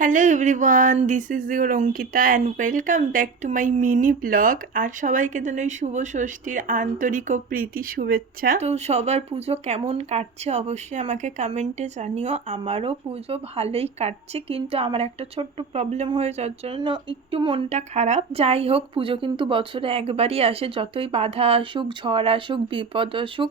Hello everyone, this is your Ankita and welcome back to my mini blog. আর সবাইকে জানাই শুভ ষষ্ঠীর আন্তরিক ও প্রীতি শুভেচ্ছা। তো সবার পুজো কেমন কাটছে অবশ্যই আমাকে কমেন্টে জানিও। আমারও পুজো ভালোই কাটছে, কিন্তু আমার একটা ছোট্ট প্রবলেম হয়ে যাওয়ার জন্য একটু মনটা খারাপ। যাই হোক, পুজো কিন্তু বছরে একবারই আসে, যতই বাধা আসুক, ঝড় আসুক, বিপদ আসুক,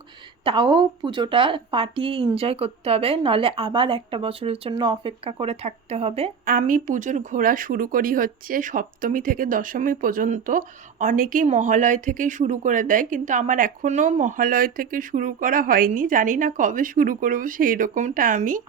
তাও পুজোটা পার্টিয়ে এনজয় করতে হবে, নলে আবার একটা বছরের জন্য অপেক্ষা করে থাকতে হবে। আমি পুজোর ঘোরা শুরু করি হচ্ছে সপ্তমী থেকে দশমী পর্যন্ত। অনেকেই মহালয় থেকেই শুরু করে দেয়, কিন্তু আমার এখনও মহালয় থেকে শুরু করা হয়নি। জানি না কবে শুরু করবো সেই রকমটা।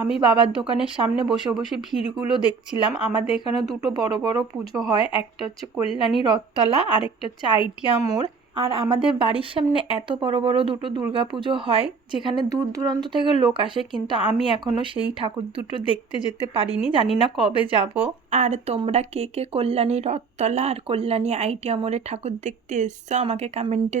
আমি বাবার দোকানের সামনে বসে বসে ভিড়গুলো দেখছিলাম। আমাদের এখানে দুটো বড় বড় পুজো হয়, একটা হচ্ছে কল্যাণী রথতলা আর একটা হচ্ছে আইটিয়া মোড়। আর আমাদের বাড়ির সামনে এত বড় বড় দুটো দুর্গাপুজো হয়, যেখানে দূর দূরান্ত থেকে লোক আসে, কিন্তু আমি এখনো সেই ঠাকুর দুটো দেখতে যেতে পারিনি। জানি না কবে যাব। আর তোমরা কে কে কল্যাণী রথতলা আর কল্যাণী আইটিয়া মোড়ে ঠাকুর দেখতে এসছো আমাকে কমেন্টে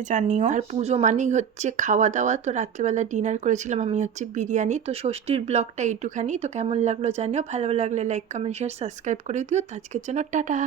জানিও। আর পুজো মানেই হচ্ছে খাওয়া দাওয়া। তো রাত্রেবেলা ডিনার করেছিলাম আমি হচ্ছে বিরিয়ানি। তো ষষ্ঠীর ব্লগটা এইটুখানি। তো কেমন লাগলো জানিও, ভালো লাগলে লাইক কমেন্ট শেয়ার সাবস্ক্রাইব করে দিও। তো আজকের জন্য টাটা।